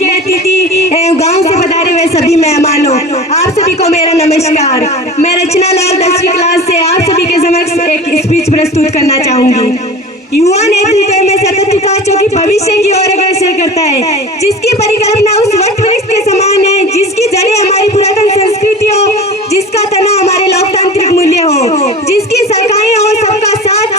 मुख्य अतिथि एवं गांव से पधारे हुए सभी मेहमानों, आप सभी को मेरा नमस्कार। मैं रचना लाल 10वीं क्लास से आप सभी के समक्ष एक स्पीच प्रस्तुत करना चाहूंगी। युवा नेतृत्व में सतत विकास जो कि भविष्य की ओर अग्रसर करता है, जिसकी परिकल्पना उस वट वृक्ष के समान है, जिसकी जड़ें हमारी पुरातन संस्कृति हो, जिसका तना हमारे लोकतांत्रिक मूल्य हो, जिसकी शाखाएं हो सबका साथ,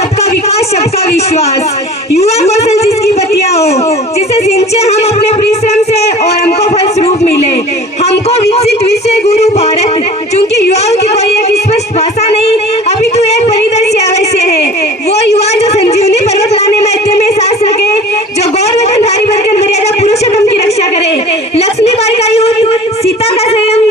सबका विकास, सबका विश्वास। युवा कौशल जिसकी पत्तियां हो, जिसे सिंचे हम अपने परिश्रम से और हमको फलस्वरूप मिले। हमको विकसित विश्व गुरु भारत, क्योंकि युवाओं की कोई एक स्पष्ट भाषा नहीं, अभी तो एक परिदृश्य अवश्य है। वो युवा जो संजीवनी पर्वत लाने में अत्यंत साहस रखे, जो गौर वेतनधारी बनकर मर्यादा पुरुषोत्तम की रक्षा करे, लक्ष्मी बाई का युद्ध, सीता का संयम,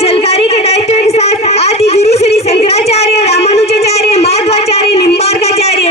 जलकारी के दायित्व के साथ आदि गुरु श्री शंकराचार्य, रामानुजाचार्य, माधवाचार्य, निम्बार्काचार्य,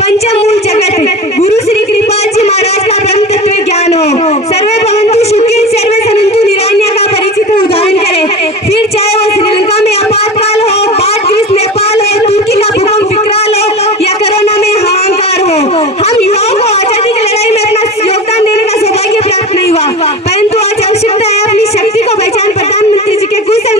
पंचमूल जगत गुरु श्री कृपाल जी महाराज का ब्रह्म तत्व ज्ञान हो। सर्वे भवन्तु सुखिनः सर्वे सन्तु निरामया का परिचित उदाहरण करे। फिर चाहे वो श्रीलंका में आपातकाल हो, बाढ़ ग्रीस नेपाल हो, तुर्की का भूकंप विकराल हो या कोरोना में हाहाकार हो, हम युवाओं को आजादी की लड़ाई में अपना योगदान देने का सौभाग्य प्राप्त नहीं हुआ, परंतु आज आवश्यकता है अपनी शक्ति को पहचान प्रधानमंत्री जी के कुशल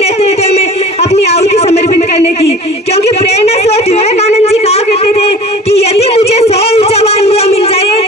नेतृत्व में अपनी आहुति समर्पित करने की। क्योंकि प्रेरणा स्रोत विवेकानंद जी कहा करते थे कि यदि मुझे 100 ऊर्जावान युवा मिल जाए,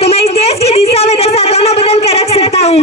तो मैं इस देश की दिशा व दशा दोनों बदल कर रख सकता हूँ।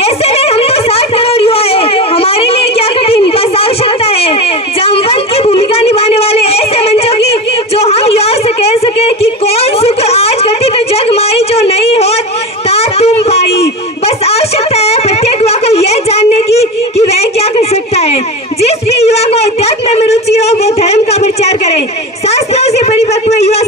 ऐसे में हम तो 60 करोड़ युवा है, हमारे लिए क्या कठिन, बस आवश्यकता है जामवंत की भूमिका निभाने वाले ऐसे मंचों की, जो हम युवाओं से कह सके कि कौन सुख आज घटित जग माई जो नहीं होत ता तुम पाई। बस आवश्यकता है प्रत्येक युवा को यह जानने की कि वह क्या कर सकता है। जिस भी युवा को अध्यात्म में रुचि हो वो धर्म का प्रचार करे, शास्त्रों से परिपक्व युवा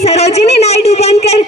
सरोजिनी नायडू बनकर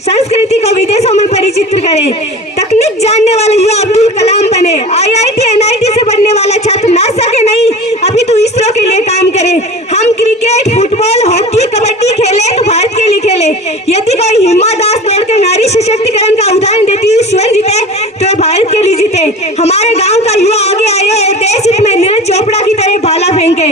संस्कृति को विदेशों में परिचित करे, तकनीक जानने वाले युवा अब्दुल कलाम बने, IIT NIT से पढ़ने वाला छात्र नासा के नहीं अभी तो इसरो के लिए काम करे। हम क्रिकेट, फुटबॉल, हॉकी, कबड्डी खेले तो भारत के लिए खेले। यदि कोई हिम्मा दास दौड़कर नारी सशक्तिकरण का उदाहरण देती हुई स्वर्ण जीते तो भारत के लिए जीते। हमारे गाँव का युवा आगे आए और देश हित में नीरज चोपड़ा की तरह भाला फेंके।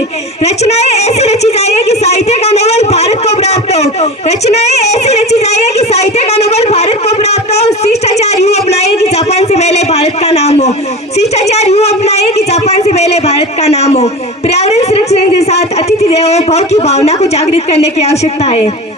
रचनाएं ऐसी रची जाए कि साहित्य का नोबेल भारत को प्राप्त हो। रचनाएं ऐसी रची जाए कि साहित्य का नोबेल भारत को प्राप्त हो। शिष्टाचार यूं अपनाए कि जापान से पहले भारत का नाम हो। शिष्टाचार यूं अपनाए कि जापान से पहले भारत का नाम हो। पर्यावरण संरक्षण के साथ अतिथि देवो भव की भावना को जागृत करने की आवश्यकता है।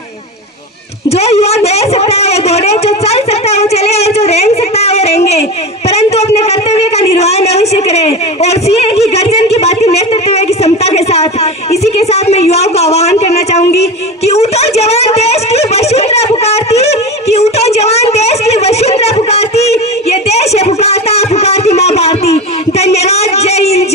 जो युवा दौड़ सकता है वो दौड़े, जो चल